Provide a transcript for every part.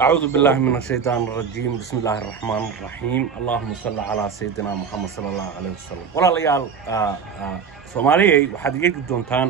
أعوذ بالله من الشيطان الرجيم بسم الله الرحمن الرحيم اللهم صل على سيدنا محمد صلى الله عليه وسلم ولا ليال سومالي waxaad iga doontaan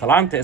salaanta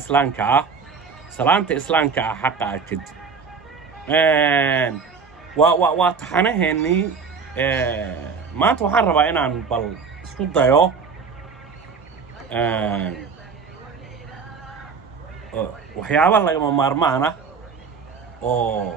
islaamka xaqa ah kadib waa taxanaheennii maanta waxaan rabaa inaan bal isku dayo waxyaabo lagama maarmaan ah oo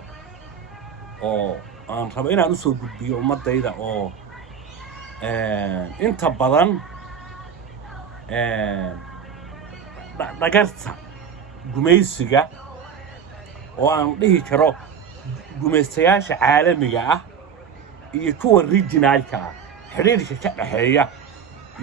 aan rabo inaan u soo gudbiyo ummadayda oo inta badan dhagarta gumaysiga oo aan dhihi karo gumaystayaasha caalamiga ah iyo kuwa regionalka ah xiriirka ka dhaxeeya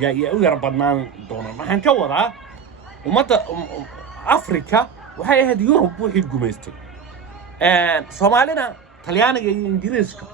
yaa u yar badnaan doona waxaan ka wadaa ummadda Afrika waxay ahayd Yurub wixii gumaystay Soomaalina Talyaaniga iyo Ingiriiska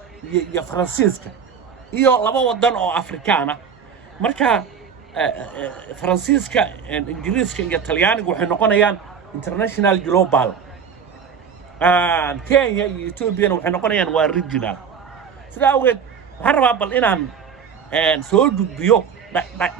iyo Faransiiska iyo laba wadan oo Afrikaan ah marka Faransiiska Ingiriiska iyo Talyaaniga waxay noqonayaan international global Kenya iyo Ethiopia waxay noqonayaan waa regional sida awgeed waxaan rabaa bal inaan soo gudbiyo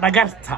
dhagarta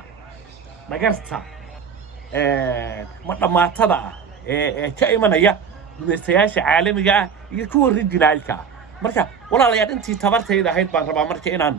ma dhamaatada ee ka imanaya gumaystayaasha caalamiga ah iyo kuwa regionalka ah marka walaalayaal intii tabartayda ahayd baan rabaa marka inaan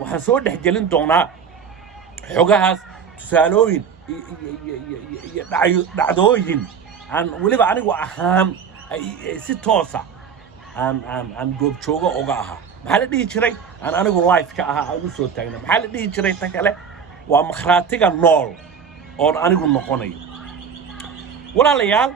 waxaan soo dhaxgelin doonaa xogahaas tusaalooyin iyo dhacdooyin aan waliba anigu ahaan si toosa aan goob joogo uga ahaa maxaa la dhihi jiray aan anigu live ka ahaa aan u soo taagnaa maxaa la dhihi jiray ta kale waa makhraatiga nool oo anigu noqonayo walaalayaal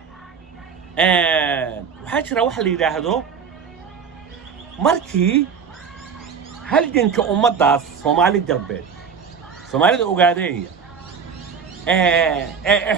waxaa jira wax la yiraahdo markii halganka ummadaas Soomaali galbeed Soomaalida ogaadeeya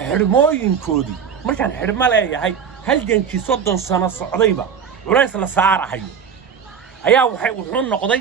xirmooyinkoodii markaan xirmo leeyahay halgankii 30 sano socdayba culays la saarahay ayaa wuxuu noqday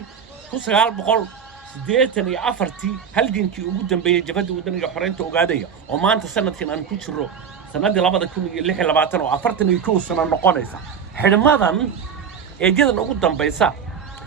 1984 halgankii ugu dambeeyay jabhadda wadaniga xoreynta ogaadeeya oo maanta sanadkan aan ku jiro sanadii 2026 oo 41 sano noqonaysa xirmadan eejadan ugu dambaysa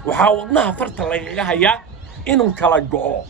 waxa wadnaha farta laga hayaa inuu kala go'o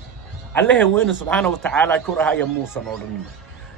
Allaah weyn subhanahu wa ta'ala ku rahaya Muuse oo dhan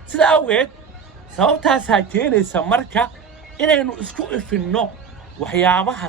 sida awgeed sababtaas ha keenaysa marka inaynu isku ifinno waxyaabaha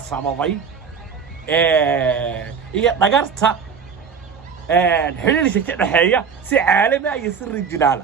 sababay iyo dhagarta xiriirka ka dhaxeeya si caalami ah iyo si regional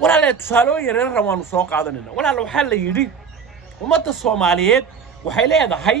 walaalayaal tusaalooyin yaryar waanu soo qaadanayna walaalayaal waxa la yiri ummadda Soomaaliyeed waxay leedahay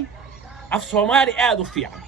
af Soomaali aad u fiican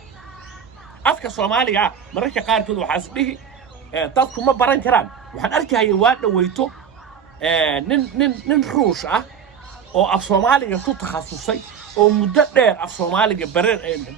afka Soomaaliga mararka qaarkood waxa isdhihi dadku ma baran karaan waxaan arkayay waa dhaweyto nin ruush ah oo af Soomaaliga ku takhasusay oo muddo dheer af Soomaaliga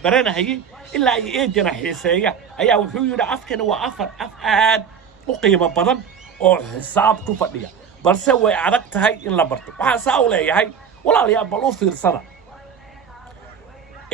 baranayay ilaa ay eejana xiiseeya ayaa wuxuu yiri afkana waa af aad u qiimo badan oo xisaab ku fadhiya balse way adag tahay in la barto waxa saa u leeyahay walaalayaal bal u fiirsada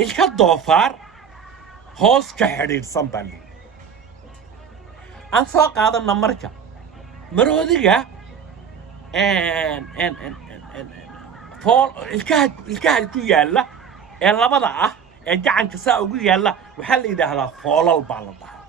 ilka doofaar hoos ka xiriirsan baan aan soo qaadana marka maroodiga fool ilkaha ku yaala ee labada ah ee gacanka saa ugu yaala waxa la yiraahdaa foolal baa la dhahaa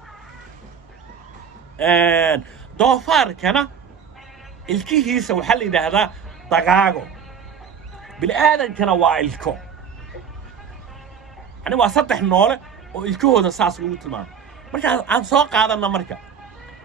doofaarkana ilkihiisa waxa la yiraahdaa dagaago bilaadan waa ilko ani waa saddex noole oo ilkahooda saas ugu tilmaamay marka aan soo qaadana marka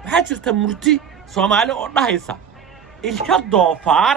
waxa jirta murti Soomaali oo dhahaysa ilka doofaar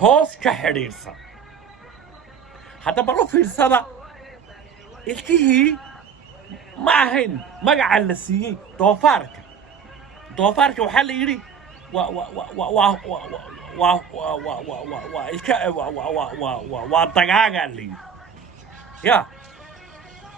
hoos ka xiriirsan hadda bal u fiirsada ilkihii ma ahayn magaca la siiyay doofaarka waxa la yiri waa dagaaga la yiri ya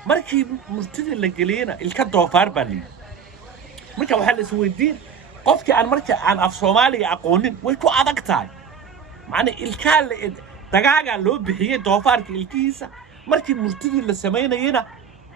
markii murtida la geliyana ilka doofaar baa la yiri marka waxa la isweydiin qofkii aan marka aan af Soomaaliga aqoonin way ku adag tahay macna ilka dagaaga loo bixiyay doofaarka ilkiisa markii murtidii la sameynayna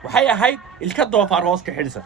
waxay ahayd ilka doofaar hoos ka xiriirsan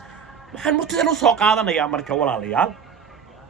waxaan murtidan u soo qaadanayaa marka walaalayaal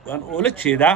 waan oo la jeedaa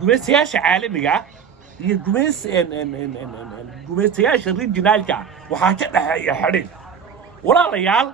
gumaystayaasha caalamiga يجمس إن جمس ياش الرجال كا وحاجة يا حرين ولا ريال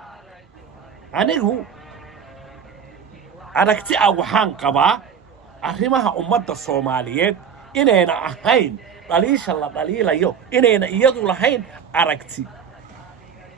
أنا هو أنا كتير وحان قبا أهمها أمة الصوماليين إننا أهين دليش الله دليل أيو إننا يدو لهين أركتي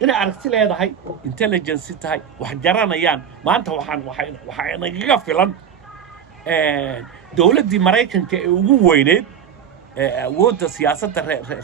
إن أركتي لا هاي intelligence تاي وحجرنا يان ما أنت وحنا قفلا دولة دي مريكان كوينين وود سياسة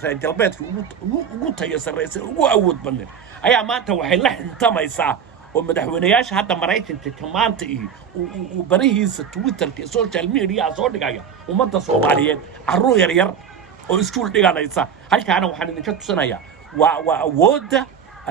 الجلبات وود تيسر رئيس وود بني أي ما أنت وحلا أنت ما يسا ومدحونياش هذا مريكان كمان تي وبريه تويتر كسوشيال ميديا صور دقايا ومدة صوماليين عرو يرير وإسكول دقانا يسا هل كان وحنا نشوف سنايا وود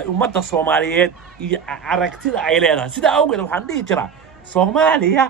ummadda Soomaaliyeed iyo aragtida ay leedahay sida awgeed waxaan dhihi jiraa Soomaaliya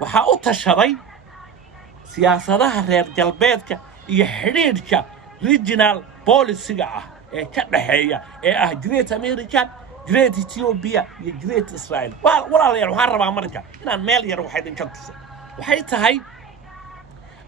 waxa u tashaday siyaasadaha reer galbeedka iyo xiriirka regional policy-ga ah ee ka dhaxeeya ee ah Great America, Great Ethiopia iyo Great Israel walaalayaal waxaan rabaa marka inaan meel yar wax idin ka tuso waxay tahay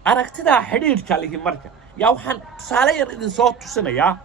aragtida xiriirka lihi marka يا وحن سالير إذا صوت سنة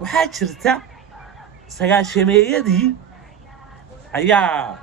وحاج شرتا سجاشمية دي أيا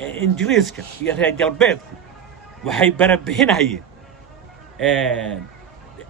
إنجليزك يا رجال بيت وحي بربهن هي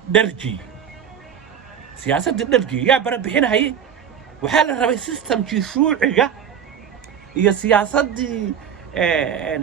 درجي سياسة الدرجي يا بربهن هي وحال الربي سيستم شيوعي هي سياسة دي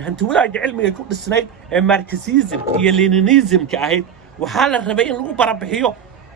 هنت ولاج علمي يكون السنين ماركسيزم هي لينينيزم كأهيد وحال الربيع لو بربحيه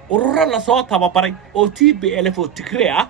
ورر لا soo tababaray oo TPLF oo Tigray ah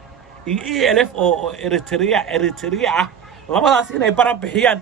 iyo ELF oo Eritrea labadaas inay barabixiyaan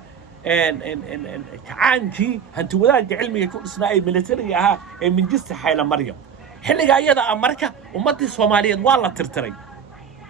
kacaankii hanti wadaag cilmiga ku dhisnaa ee militariga ahaa ee Minjista Xayla Maryam xilliga ayada marka ummadii Soomaaliyeed waa la tirtiray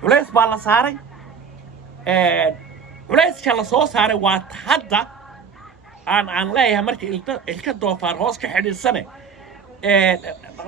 culays baa la saaray culays kala soo saaray waa hadda aan leeyahay marka ilka doofaar hoos ka xidhiidhsane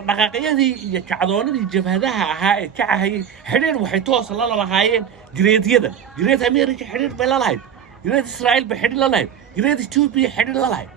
dhaqaaqyadii iyo kacdoonadii jabhadaha ahaa ee ka ahayay xidhiidh waxay toos la lahaayeen jireedyadan jireed America xidhiidh bay la lahayd jireed Israel bay xidhiidh la lahayd jireed Ethiopia xidhiidh la lahayd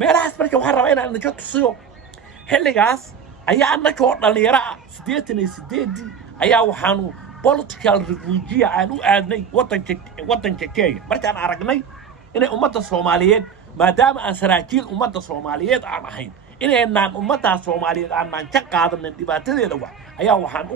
meelahaas marka waxaan rabaa inaan idinka tusiyo xilligaas ayaa annaka oo dhalinyaro ah 88 ayaa waxaanu political refugee aan u aadnay wadanka Kenya markaan aragnay inay ummadda Soomaaliyeed maadaama aan saraakiil ummadda Soomaaliyeed aan ahayn inaan ummadda Soomaaliyeed aan ka qaadanin dhibaatadeeda wax ayaa waxaan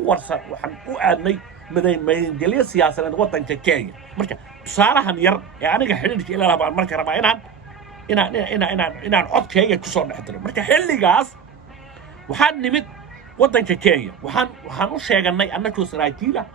u aadnay madaxweyne siyaasadeed wadanka Kenya marka tusaalahan yar ee aniga xiriirka ila labaan marka rabaa inaan codkayga ku soo dhaxdiro marka xilligaas waxaan nimid wadanka Kenya waxaan u sheeganay annagoo saraakiil ah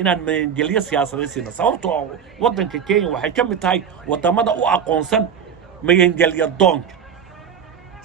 inaan madaxweyne siyaasadeed sababtoo wadanka Kenya waxay ka mid tahay wadamada u aqoonsan madaxweyne doonka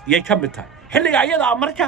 yay ka mid tahay xilliga ayada marka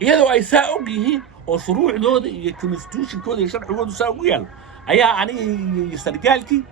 iyadoo ay saa og yihiin oo shuruucdooda iyo constitution-kooda iyo sharcigooda saa ugu yaal ayaa aniga sargaalkii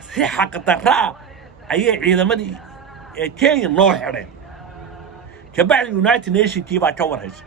si xaq darra ayay ciidamadii Kenya noo xireen kabacdi United Nations-kii baa ka warhaysay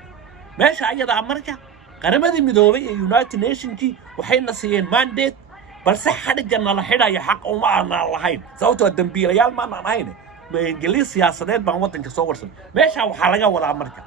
meesha ayada marka qaramadii midoobay ee United Nations-kii waxayna siiyeen mandate balse xadhigana la xidhayo xaq uma aan lahayn sababtoo dambiilayaal ma aan ahayn madaxweyne siyaasadeed baan wadanka soo warsan meesha waxa laga wadaa marka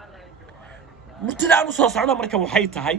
mutidaan u soo socdo marka waxay tahay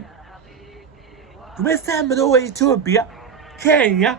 gumaystaha madowga Ethiopia Kenya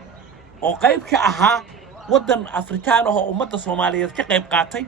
oo qayb ka ahaa wadan Afrikaan ah oo ummadda Soomaaliyeed ka qayb qaatay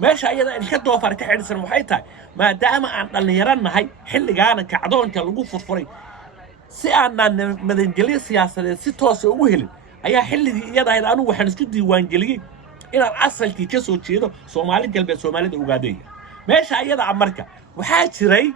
meesha ayada in ka doofar ka xidhisan waxay tahay maadaama aan dhalinyaranahay xilligaana kacdoonka lagu furfuray si aan madaxweyne siyaasadeed si toos ah ugu helin ayaa xilligii iyada ahayd anigu waxaan isku diiwaan geliyay inaan asalkii ka soo jeedo Soomaali galbeed Soomaalida ugaadhay meesha ayada marka waxaa jiray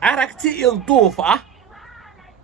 aragti ilduuf ah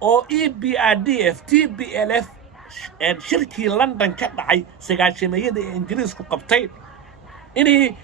oo EPRDF TPLF shirkii London ka dhacay sagaashameeyada ee Ingiriisku qabtay inay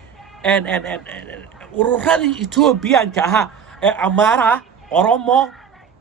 ururadii Ethiopiaanka ahaa ee Amara Oromo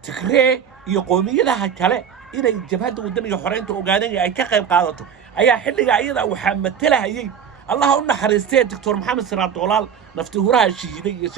Tigray iyo qoomiyadaha kale inay jabhadda wadaniga xoreynta ogaadeen ay ka qayb qaadato ayaa xilliga ayada waxa matalahayay الله قلنا حريستين دكتور محمد سراد دولال نفتهورها الشهيدية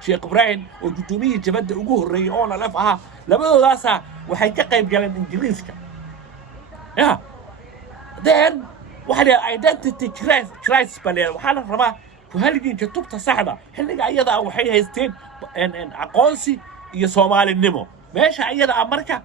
شيخ إبراهيم وجدومية جبد وجوه الريون لفها لبدو داسا وحيتقي بجلن إنجليزك يا then waxaa la identity crisis baa la waxaa la rabaa ku halganka tubta saxda xilliga ayada waxay haysteen aqoonsi iyo Soomaalinimo meesha ayada marka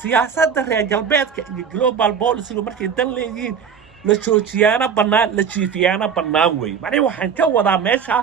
siyaasadda reer galbeedka iyo global policy markay dan leeyihiin la joojiyana banaan la jiifiyana banaan way macnaheedu waxaan ka wadaa meesha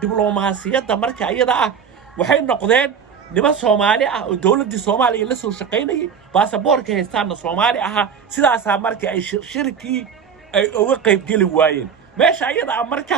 diblomaasiyadda marka ayada waxay noqdeen nima Soomaali oo dawladda Soomaaliya la soo shaqeynayay baasaboorka haystaana Soomaali sidaas markii ay shirkii ay uga qayb gali waayeen meesha ayada marka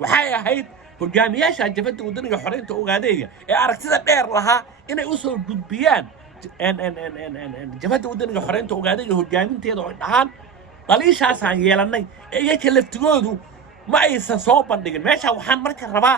waxay ahayd hogaamiyaasha jabhadda wadaniga xoreynta Ogaadeyga ee aragtida dheer lahaa inay u soo gudbiyaan jabhadda wadaniga xoreynta Ogaadeyga hogaaminteeda oo dhahaan daliishaas aan yeelanay iyaga laftigoodu ma aysan soo bandhigin meesha waxaan marka rabaa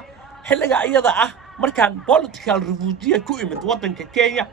xilliga ayada markaan political refugee ku imid wadanka Kenya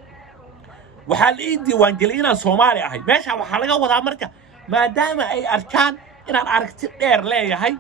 waxaa la ii diiwaangeliyay inaan Soomaali ahay meesha waxaa laga wadaa marka maadaama ay arkaan inaan aragti dheer leeyahay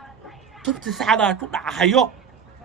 tubti saxda ku dhacayo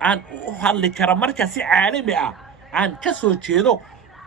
aan u hadli kara marka si caalami aan ka soo jeedo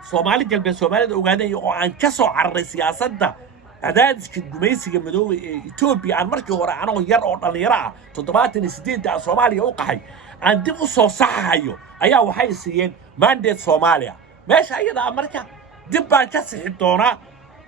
Soomaali galbeed Soomaalida Ogaadeyga oo aan ka soo cararay siyaasadda cadaadiska gumaysiga madowga ee Ethiopia aan markii hore anoo yar oo dhalinyaro 78 Soomaaliya u qaxay aan dib u soo saxayo ayaa waxay siiyeen mandate Soomaaliya meesha ayada marka dib baan ka sixi doonaa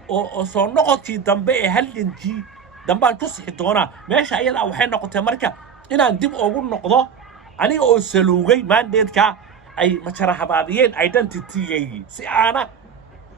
oo soo noqodkii dambe ee halgankii dambaan ku sixi doonaa meesha ayada waxay noqotay marka inaan dib ugu noqdo aniga oo saluugay mandate-ka ay majarahabaadiyeen identity-gaygi si aana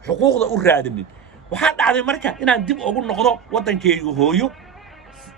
xuquuqda u raadinin waxaa dhacday marka inaan dib ugu noqdo wadankayga hooyo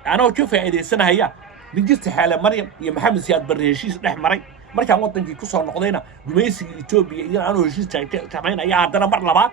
anoo ka faa'iideysanaya minjirta xaale Maryam iyo Maxamed Siyaad Barre heshiis dhex maray markaan wadankii ku soo noqdayna gumaysiga Ethiopia iyo anoo heshiis taamaynaya haddana mar labaad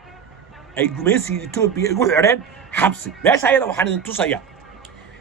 ay gumaysiga Ethiopia igu xireen xabsi meesha ayada waxaan idin tusaya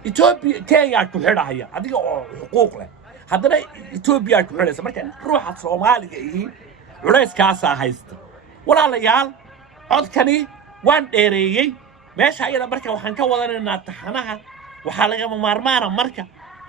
Ethiopia Kenya ku xidhaya adiga oo xuquuq leh haddana Ethiopia ku xidhaysa marka ruuxa Soomaaliga culayskaas haysta walaalayaal codkani waan dheereeyay meesha ayada marka waxaan ka wadanaynaa taxanaha waxaa laga maarmaana marka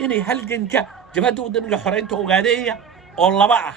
inay halganka jabhadda wadaniga xoreynta Ogaadeyga oo laba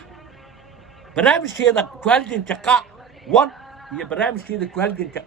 barnaamijkeeda ku halganka qa1 iyo barnaamijkeeda ku halganka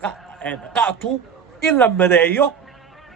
qa2 in la madeeyo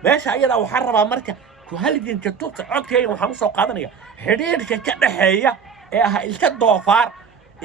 meesha ayada waxaan rabaa marka ku halganka tubta codkayga waxaan u soo qaadanaya xiriirka ka dhaxeeya ee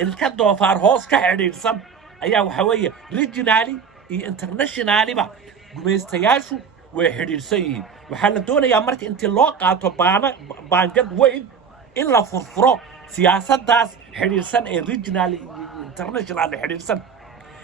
ilka doofaar hoos ka xiriirsan ayaa waxa weeye regionally iyo internationally gumaystayaashu way xiriirsan yihiin waxaa la doonayaa marka intii loo qaato baangad weyn in la furfuro siyaasaddaas xiriirsan ee regionally iyo international xiriirsan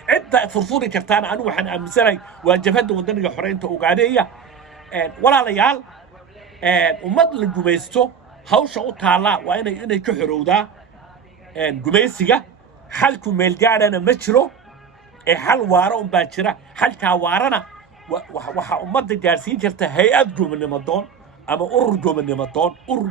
cidda furfuri kartaan anigu waxaan aaminsanahay waa jabhadda wadaniga xoreynta Ogaadeyga walaalayaal ummad la gumaysto hawsha u taala waa inay ka xorowdaa gumaysiga xalku meel gaadhana ma jiro ee xal waara baa jira xalka waarana waxa ummadda gaarsiin jirta hay'ad gobonimo doon ama urur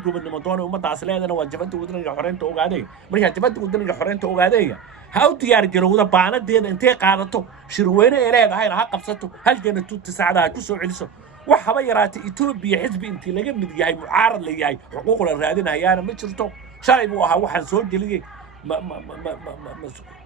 gobonimo doon ummaddaas leedana waa jabhadda wadaniga xoreynta Ogaadeyga marka jabhadda wadaniga xoreynta Ogaadeyga ha u diyaar garowda baanadeeda intee qaadato shirweyne ee leedahay ha qabsato halkeena tubta saacada ku soo celiso waxaba yaraatay Ethiopia xisbi intii laga mid yahay mucaarad la yahay xuquuq la raadinayaana ma jirto shalay buu ahaa waxaan soo geliyay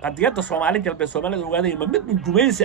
qadiyadda Soomaali galbeed Soomaalida Ogaadeyga ma mid gumaysi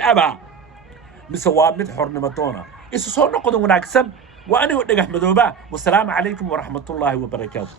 mise waa mid xornimo doona isu soo noqdo wanaagsan wa anigu dhagax madooba wassalaamu calaykum wa rahmatullaahi wa barakaatuh